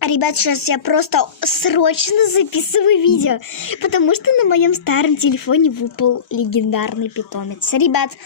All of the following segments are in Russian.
Ребят, сейчас я просто срочно записываю видео, потому что на моем старом телефоне выпал легендарный питомец. Ребят,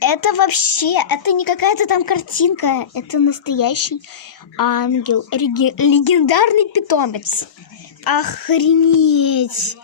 это вообще, это не какая-то там картинка, это настоящий ангел, легендарный питомец. Охренеть,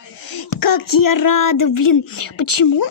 как я рада, блин. Почему?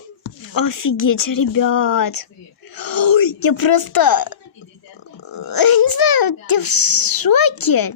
Офигеть, ребят. Ой, я просто, я не знаю, я в шоке.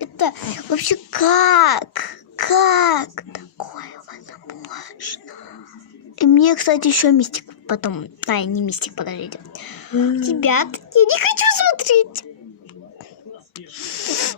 Это вообще как такое возможно? И мне, кстати, еще мистик потом, не мистик, подождите. Ребят, я не хочу смотреть.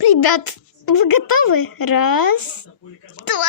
Ребят, вы готовы? Раз, два,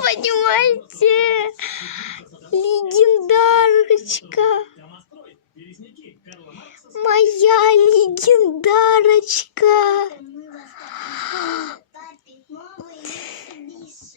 понимаете? Легендарочка. Моя легендарочка.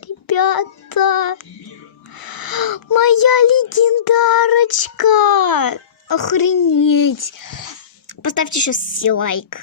Ребята, моя легендарочка. Охренеть. Поставьте сейчас лайк.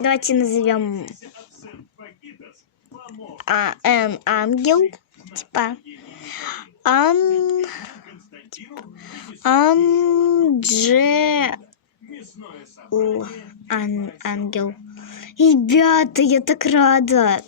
Давайте назовем ангел, типа ангел. Ребята, я так рада.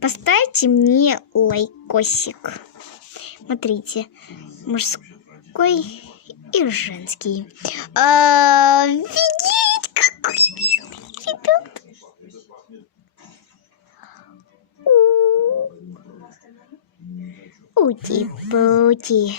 Поставьте мне лайкосик. Смотрите, мужской и женский. Офигеть, какой милый, ребят. Ути-пути.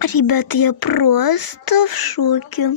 Ребята, я просто в шоке.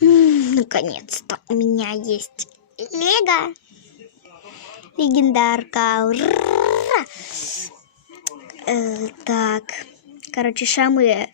Наконец-то у меня есть Лего. Легендарка. Ура! Так. Короче, сейчас мы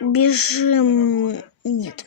бежим. Нет,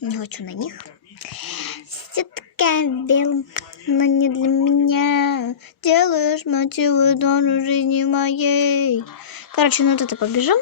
не хочу на них. Сетка бел, но не для меня. Делаешь мотивы дону жизни моей. Короче, ну вот это побежим.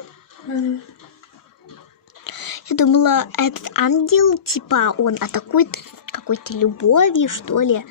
Я думала, этот ангел, типа, он атакует какой-то любовью, что ли.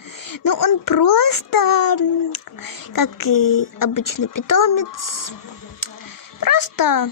Но он просто, как и обычный питомец, просто,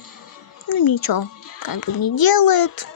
ничего, как бы не делает.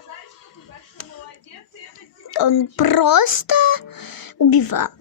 Он просто убивает,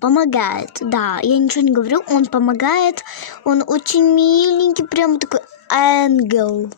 помогает, да, я ничего не говорю, он помогает, он очень миленький, прям такой ангел.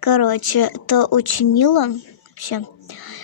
Короче, это очень мило вообще.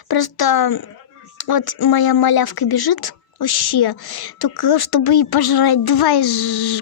Просто вот моя малявка бежит вообще, только чтобы ей пожрать. Давай,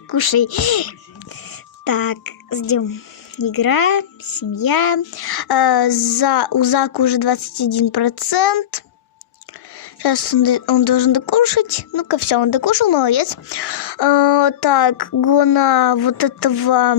кушай. Так, ждем. Игра, семья. У Зака уже 21%. Сейчас он должен докушать. Ну-ка, все, он докушал, молодец. Так, гона вот этого...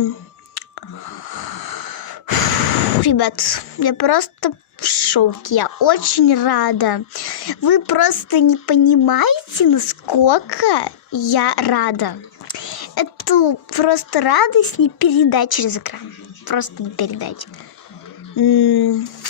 Ребят, я просто в шоке. Я очень рада. Вы просто не понимаете, насколько я рада. Эту просто радость не передать через экран. Просто не передать.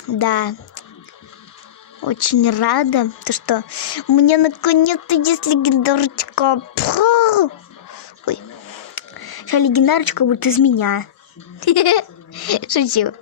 Да. Очень рада, то что у меня наконец-то есть легендарочка. Ой. Сейчас легендарочка будет из меня. Шучу.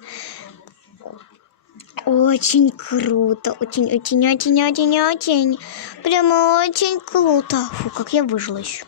Очень круто. Очень. Прямо очень круто. Фу, как я выжила еще.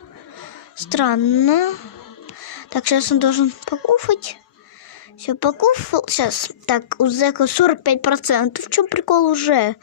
Странно. Так, сейчас он должен покушать. Все, покушал. Сейчас. Так, у Зека 45%. В чем прикол уже?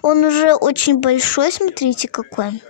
Он уже очень большой. Смотрите, какой.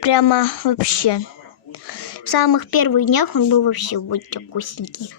Прямо вообще. В самых первых днях он был вообще вот вкусненький.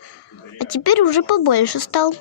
А теперь уже побольше стал.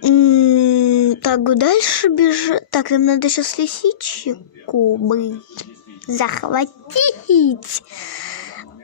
Так, дальше бежит. Так, нам надо сейчас лисичку бы захватить.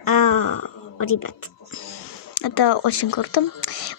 Ребят, это очень круто.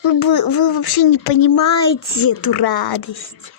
Вы вообще не понимаете эту радость.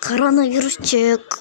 Коронавирус чек.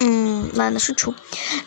Ладно, шучу.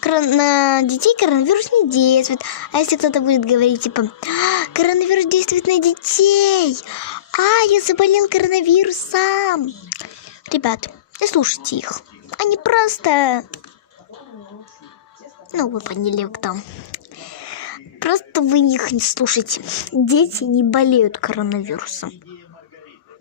На детей коронавирус не действует. А если кто-то будет говорить, типа, коронавирус действует на детей. Я заболел коронавирусом. Ребят, не слушайте их. Они просто... вы поняли, кто. Просто вы их не слушайте. Дети не болеют коронавирусом.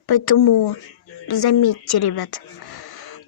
Поэтому заметьте, ребят.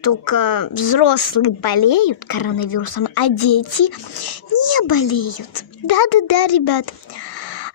Только взрослые болеют коронавирусом, а дети не болеют. Да, ребят.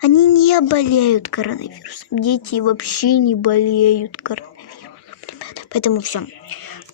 Они не болеют коронавирусом. Дети вообще не болеют коронавирусом. Поэтому все.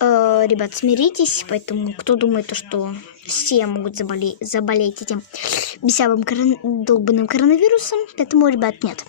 Ребят, смиритесь. Поэтому кто думает, что все могут заболеть этим бесявым долбанным коронавирусом. Поэтому, ребят, нет.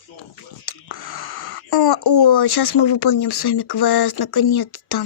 Сейчас мы выполним с вами квест. Наконец-то.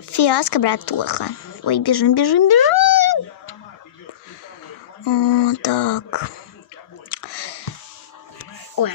Фиаско, братуха. Ой, бежим. Так. Ой.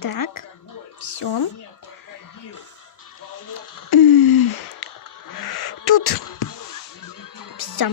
Так. Все. Тут все.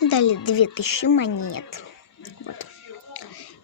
Дали 2000 монет. Вот.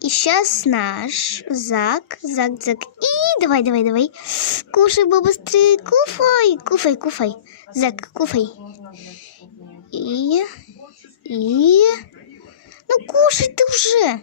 И сейчас наш Зак. И давай. Кушай побыстрее. Куфай. Зак, куфай. И... Ну, кушай ты уже.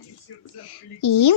И...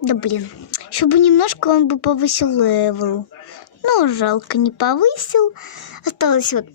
Да блин. Еще бы немножко он бы повысил левел. Но жалко, не повысил. Осталось вот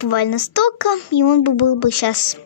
буквально столько. И он был бы сейчас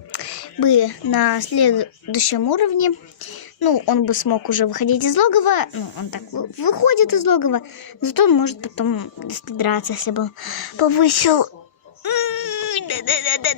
на следующем уровне. Он бы смог уже выходить из логова. Он так выходит из логова. Зато он может потом драться, если бы он повысил.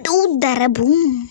Ударабум.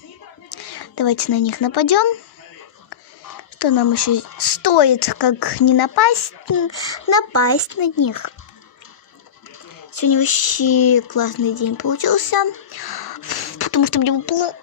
Давайте на них нападем. Что нам еще стоит, как не напасть на них. Сегодня вообще классный день получился. Потому что мне выпало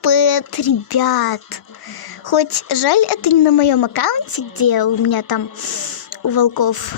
пэт, ребят. Хоть жаль, это не на моем аккаунте, где у меня там у волков.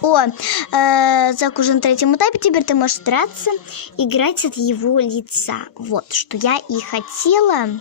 Зак уже на 3-м этапе, теперь ты можешь драться, играть от его лица. Вот, что я и хотела.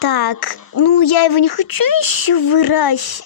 Так, я его не хочу еще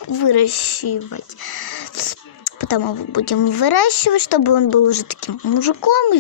выращивать. Потому будем выращивать, чтобы он был уже таким мужиком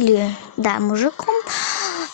мужиком.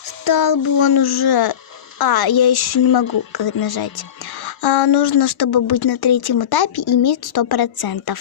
Стал бы он уже... я еще не могу нажать. Нужно, чтобы быть на 3-м этапе, иметь 100%.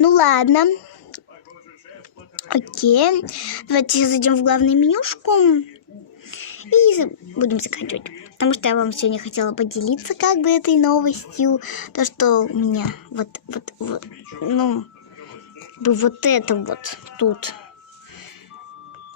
Ладно. Окей. Давайте зайдем в главную менюшку. И будем заканчивать. Потому что я вам сегодня хотела поделиться этой новостью. То, что у меня вот это вот тут.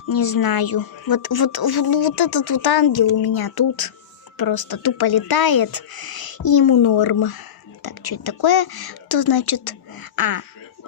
Не знаю. Вот этот вот ангел у меня тут просто тупо летает. И ему норм. Так, что это такое? Что значит...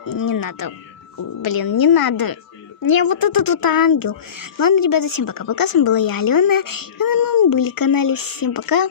не надо. Блин, не надо. Не, вот этот вот ангел. Ладно, ребята, всем пока-пока. С вами была я, Алена. И на моем были канале. Всем пока.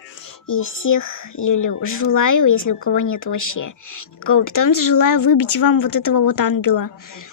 И всех люблю. Желаю, если у кого нет вообще никакого питомца, желаю выбить вам вот этого вот ангела.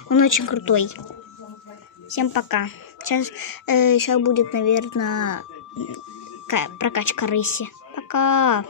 Он очень крутой. Всем пока. Сейчас будет, наверное, прокачка рыси. Пока.